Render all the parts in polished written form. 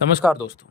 नमस्कार दोस्तों।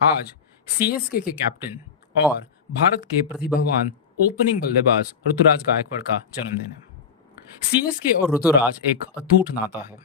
आज सीएसके के कैप्टन और भारत के प्रतिभावान ओपनिंग बल्लेबाज ऋतुराज गायकवाड़ का जन्मदिन है। सीएसके और ऋतुराज एक अटूट नाता है।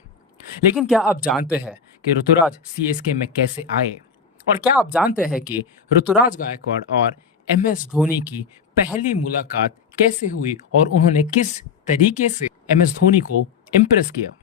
लेकिन क्या आप जानते हैं कि ऋतुराज सीएसके में कैसे आए? और क्या आप जानते हैं कि ऋतुराज गायकवाड़ और एमएस धोनी की पहली मुलाकात कैसे हुई और उन्होंने किस तरीके से एमएस धोनी को इम्प्रेस किया?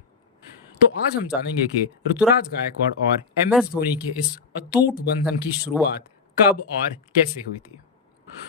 तो आज हम जानेंगे कि ऋतुराज गायकवाड़ और एमएस धोनी के इस अटूट बंधन की शुरुआत कब और कैसे हुई थी।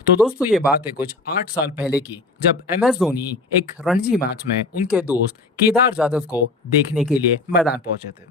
तो दोस्तों, ये बात है कुछ 8 साल पहले की, जब एमएस धोनी एक रणजी मैच में उनके दोस्त केदार जाधव को देखने के लिए मैदान पहुंचे थे।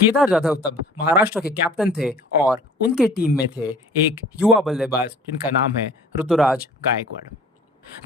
केदार जाधव तब महाराष्ट्र के कैप्टन थे और उनके टीम में थे एक युवा बल्लेबाज जिनका नाम है ऋतुराज गायकवाड़।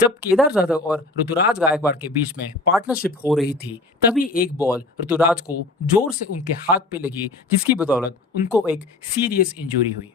जब केदार जाधव और ऋतुराज गायकवाड़ के बीच में पार्टनरशिप हो रही थी, तभी एक बॉल ऋतुराज को जोर से उनके हाथ पे लगी, जिसकी बदौलत उनको एक सीरियस इंजरी हुई।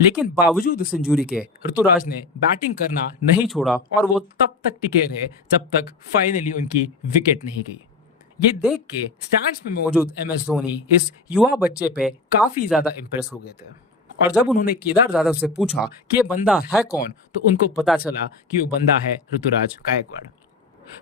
लेकिन बावजूद इस इंजरी के ऋतुराज ने बैटिंग करना नहीं छोड़ा और वो तब तक टिके रहे जब तक फाइनली उनकी विकेट नहीं गई। ये देख के स्टैंड्स में मौजूद एमएस धोनी इस युवा बच्चे पे काफी ज्यादा इंप्रेस हो गए थे। और जब उन्होंने केदार जाधव से पूछा कि ये बंदा है कौन, तो उनको पता चला कि वो बंदा है ऋतुराज गायकवाड़।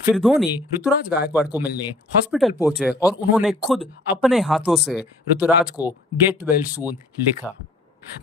फिर धोनी ऋतुराज गायकवाड़ को मिलने हॉस्पिटल पहुंचे और उन्होंने खुद अपने हाथों से ऋतुराज को गेट वेल सून लिखा।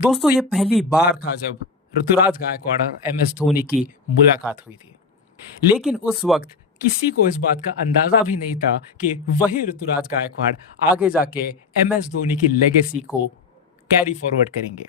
दोस्तों, ये पहली बार था जब ऋतुराज गायकवाड़ और एमएस धोनी की मुलाकात हुई थी। लेकिन उस वक्त किसी को इस बात का अंदाजा भी नहीं था कि वही ऋतुराज गायकवाड़ आगे जाके एमएस धोनी की लेगेसी को कैरी फॉरवर्ड करेंगे।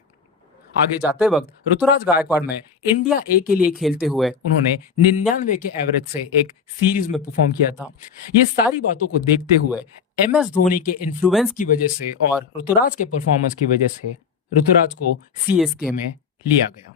आगे जाते वक्त ऋतुराज गायकवाड़ में इंडिया ए के लिए खेलते हुए उन्होंने 99 के एवरेज से एक सीरीज में परफॉर्म किया था। ये सारी बातों को देखते हुए एमएस धोनी के इन्फ्लुएंस की वजह से और ऋतुराज के परफॉर्मेंस की वजह से ऋतुराज को सीएसके में लिया गया।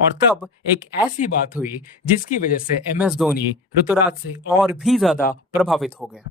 और तब एक ऐसी बात हुई जिसकी वजह से एमएस धोनी ऋतुराज से और भी ज्यादा प्रभावित हो गया।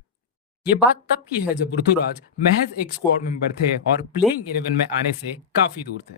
ये बात तब की है जब ऋतुराज महज एक स्क्वाड मेंबर थे और प्लेइंग 11 में आने से काफी दूर थे।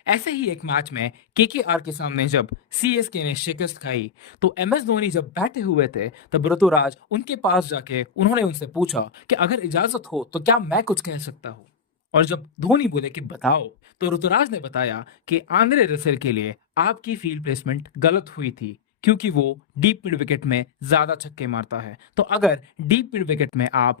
ऐसे ही एक मैच में केकेआर के सामने जब सीएसके ने शिकस्त खाई, तो एमएस धोनी जब बैठे हुए थे, तब ऋतुराज उनके पास जाके उन्होंने उनसे पूछा कि अगर इजाजत हो तो क्या मैं कुछ कह सकता हूँ। और जब धोनी बोले कि बताओ, तो ऋतुराज ने बताया कि आंद्रे रसेल के लिए आपकी फील्ड प्लेसमेंट गलत हुई थी, क्योंकि वो डीप मिड विकेट में ज्यादा छक्के मारता है। तो अगर डीप मिड विकेट में आप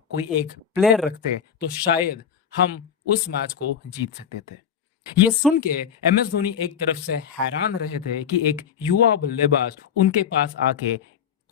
कोई एक प्लेयर रखते तो शायद हम उस मैच को जीत सकते थे। ये सुन के एमएस धोनी एक तरफ से हैरान रहे थे कि एक युवा बल्लेबाज उनके पास आके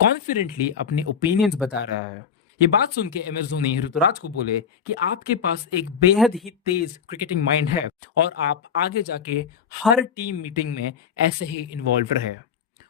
कॉन्फिडेंटली अपने ओपिनियंस बता रहा है। ये बात सुन के एमएस धोनी ऋतुराज को बोले कि आपके पास एक बेहद ही तेज क्रिकेटिंग माइंड है और आप आगे जाके हर टीम मीटिंग में ऐसे ही इन्वॉल्व रहे।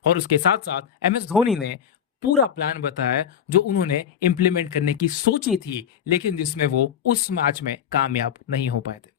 और उसके साथ साथ एमएस धोनी ने पूरा प्लान बताया जो उन्होंने इम्प्लीमेंट करने की सोची थी, लेकिन जिसमें वो उस मैच में कामयाब नहीं हो पाए थे।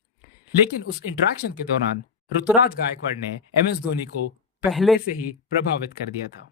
लेकिन उस इंटरेक्शन के दौरान ऋतुराज गायकवाड़ ने एमएस धोनी को पहले से ही प्रभावित कर दिया था।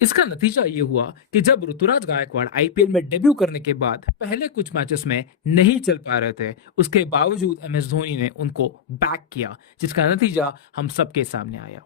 इसका नतीजा ये हुआ कि जब ऋतुराज गायकवाड़ आईपीएल में डेब्यू करने के बाद पहले कुछ मैचेस में नहीं चल पा रहे थे, उसके बावजूद एमएस धोनी ने उनको बैक किया, जिसका नतीजा हम सबके सामने आया।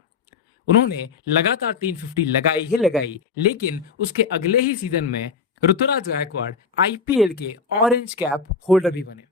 उन्होंने लगातार 350 लगाई ही लगाई, लेकिन उसके अगले ही सीजन में ऋतुराज गायकवाड़ आईपीएल के ऑरेंज कैप होल्डर भी बने।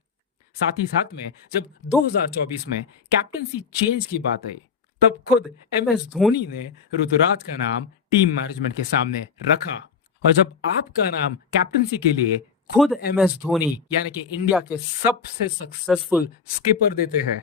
साथ ही साथ में जब 2024 में कैप्टनसी चेंज की बात आई, तब खुद एमएस धोनी ने ऋतुराज का नाम टीम मैनेजमेंट के सामने रखा। और जब आपका नाम कैप्टनसी के लिए खुद एमएस धोनी यानी कि इंडिया के सबसे सक्सेसफुल स्किपर देते हैं,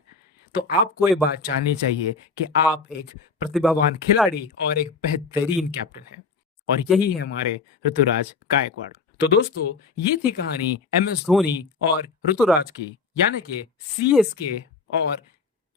तो आपको ये बात जाननी चाहिए कि आप एक प्रतिभावान खिलाड़ी और एक बेहतरीन कैप्टन हैं। और यही है हमारे ऋतुराज गायकवाड़। तो दोस्तों, ये थी कहानी एमएस धोनी और ऋतुराज की, यानी कि सीएसके और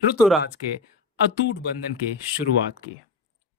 ऋतुराज के अटूट बंधन के शुरुआत की।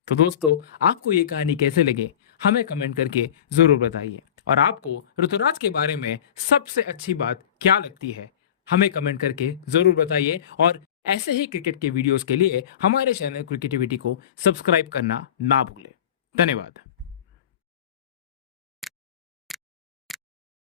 तो दोस्तों, आपको ये कहानी कैसे लगे, हमें कमेंट करके जरूर बताइए। और आपको ऋतुराज के बारे में सबसे अच्छी बात क्या लगती है, हमें कमेंट करके जरूर बताइए। और ऐसे ही क्रिकेट के वीडियोस के लिए हमारे चैनल क्रिकेटिविटी को सब्सक्राइब करना ना भूलें। धन्यवाद।